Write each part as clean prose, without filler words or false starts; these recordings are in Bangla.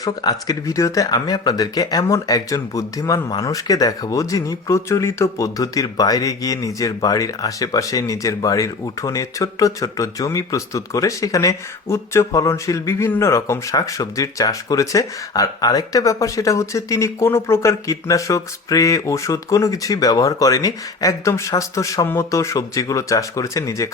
দর্শক, আজকের ভিডিওতে আমি আপনাদেরকে এমন একজন বুদ্ধিমান মানুষকে দেখাবো যিনি প্রচলিত পদ্ধতির বাইরে গিয়ে নিজের বাড়ির আশেপাশে নিজের বাড়ির উঠোনে ছোট্ট ছোট্ট জমি প্রস্তুত করে সেখানে উচ্চ ফলনশীল বিভিন্ন রকম শাকসবজির চাষ করেছে। আর আরেকটা ব্যাপার সেটা হচ্ছে তিনি কোনো প্রকার কীটনাশক স্প্রে ওষুধ কোনো কিছুই ব্যবহার করেনি, একদম স্বাস্থ্যসম্মত সবজিগুলো চাষ করেছে নিজে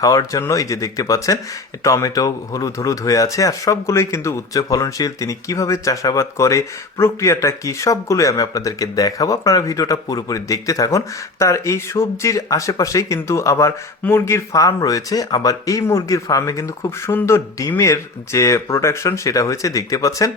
খাওয়ার জন্য। এই যে দেখতে পাচ্ছেন টমেটো হলুদ হলুদ হয়ে আছে আর সবগুলোই কিন্তু উচ্চ ফলনশীল। তিনি কিভাবে চাষাবাদ করে, প্রক্রিয়াটা কি, সবগুলোই আমি আপনাদেরকে দেখাবো। আপনারা ভিডিওটা পুরোপুরি দেখতে থাকুন। তার এই সবজির আশেপাশেই কিন্তু আবার মুরগির ফার্ম রয়েছে, আবার এই মুরগির ফার্মে কিন্তু খুব সুন্দর ডিমের যে প্রোডাকশন সেটা হয়েছে দেখতে পাচ্ছেন।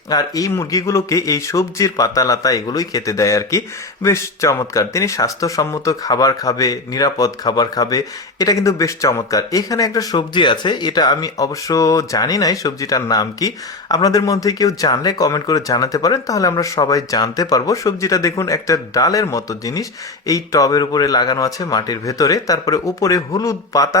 আর এই মুরগিগুলোকে এই সবজির পাতা লাতা এগুলোই খেতে দেয় আর কি। বেশ চমৎকার, তিনি স্বাস্থ্যসম্মত খাবার খাবে, নিরাপদ খাবার খাবে, এটা কিন্তু বেশ চমৎকার। এখানে একটা সবজি আছে, এটা আমি অবশ্য জানি নাই সবজিটার নাম কি। আপনাদের মধ্যে কেউ জানলে কমেন্ট করে জানাতে পারেন, তাহলে আমরা সবাই জানতে পারবো। সবজিটা দেখুন একটা ডালের মতো জিনিস, এই টবের উপরে লাগানো আছে মাটির ভেতরে, তারপরে উপরে হলুদ পাতা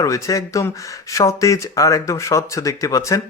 রয়েছে, একদম সতেজ আর একদম স্বচ্ছ দেখতে পাচ্ছেন।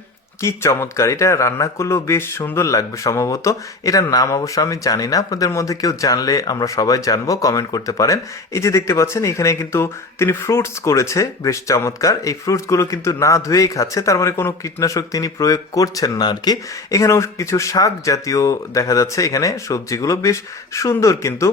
কি চমৎকার, এটা রান্না করলেও বেশ সুন্দর লাগবে সম্ভবত। এটার নাম অবশ্য আমি জানি না, আপনাদের মধ্যে কেউ জানলে আমরা সবাই জানবো, কমেন্ট করতে পারেন। এই যে দেখতে পাচ্ছেন এখানে কিন্তু তিনি ফ্রুটস করেছে, বেশ চমৎকার। এই ফ্রুটসগুলো কিন্তু না ধুয়েই খাচ্ছে, তার মানে কোনো কীটনাশক তিনি প্রয়োগ করছেন না আর কি। এখানেও কিছু শাক জাতীয় দেখা যাচ্ছে, এখানে সবজিগুলো বেশ সুন্দর কিন্তু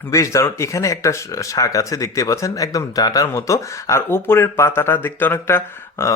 বেশ দারুণ। এখানে একটা শাক আছে দেখতে পাচ্ছেন একদম ডাঁটার মতো, আর ওপরের পাতাটা দেখতে অনেকটা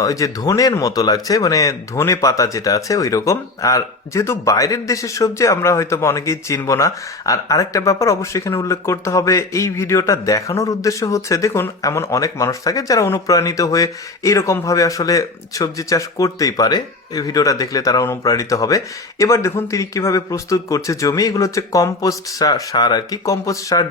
ওই যে ধনের মতো লাগছে, মানে ধনে পাতা যেটা আছে ওই রকম। আর যেহেতু বাইরের দেশের সবজি আমরা হয়তো অনেকেই চিনবো না। আর আরেকটা ব্যাপার অবশ্যই এখানে উল্লেখ করতে হবে, এই ভিডিওটা দেখানোর উদ্দেশ্য হচ্ছে দেখুন এমন অনেক মানুষ থাকে যারা অনুপ্রাণিত হয়ে এইরকম ভাবে আসলে সবজি চাষ করতেই পারে। এই ভিডিওটা দেখলে তারা অনুপ্রাণিত হবে। এবার দেখুন তিনি কিভাবে প্রস্তুত করছে জমি। এগুলো হচ্ছে কম্পোস্ট সার আর কি। কম্পোস্ট সার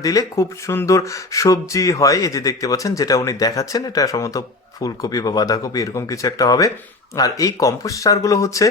দিলে খুব সুন্দর সবজি হয়। এই যে দেখতে পাচ্ছেন যেটা উনি দেখাচ্ছেন, এটা সম্ভবত ফুলকপি বা বাঁধাকপি এরকম কিছু একটা হবে। আর এই কম্পোস্ট সারগুলো হচ্ছে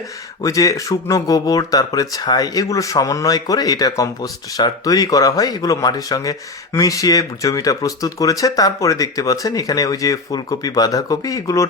ওই যে শুকনো গোবর তারপরে ছাই এগুলো সমন্বয় করে এটা কম্পোস্ট সার তৈরি করা হয়। এগুলো মাটির সঙ্গে মিশিয়ে জমিটা প্রস্তুত করেছে। তারপরে দেখতে পাচ্ছেন এখানে ওই যে ফুলকপি বাঁধাকপি এগুলোর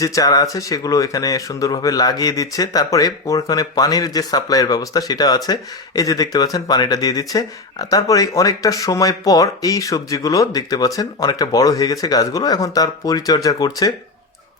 যে চারা আছে সেগুলো এখানে সুন্দরভাবে লাগিয়ে দিচ্ছে। তারপরে ওখানে পানির যে সাপ্লাইয়ের ব্যবস্থা সেটা আছে, এই যে দেখতে পাচ্ছেন পানিটা দিয়ে দিচ্ছে। আর তারপরে অনেকটা সময় পর এই সবজিগুলো দেখতে পাচ্ছেন অনেকটা বড় হয়ে গেছে গাছগুলো, এখন তার পরিচর্যা করছে।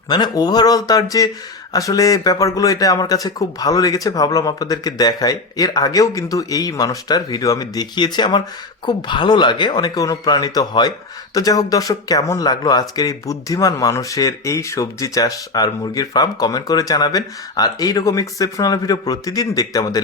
মানে ওভারঅল তার যে আসলে ব্যাপারগুলো এটা আমার কাছে খুব ভালো লেগেছে, ভাবলাম আপনাদেরকে দেখাই। এর আগেও কিন্তু এই মানুষটার ভিডিও আমি দেখিয়েছি, আমার খুব ভালো লাগে, অনেকে অনুপ্রাণিত হয়। তো যাই হোক দর্শক, কেমন লাগলো আজকের এই বুদ্ধিমান মানুষের এই সবজি চাষ আর মুরগির ফার্ম, কমেন্ট করে জানাবেন। আর এইরকম এক্সেপশনাল ভিডিও প্রতিদিন দেখতে আমাদের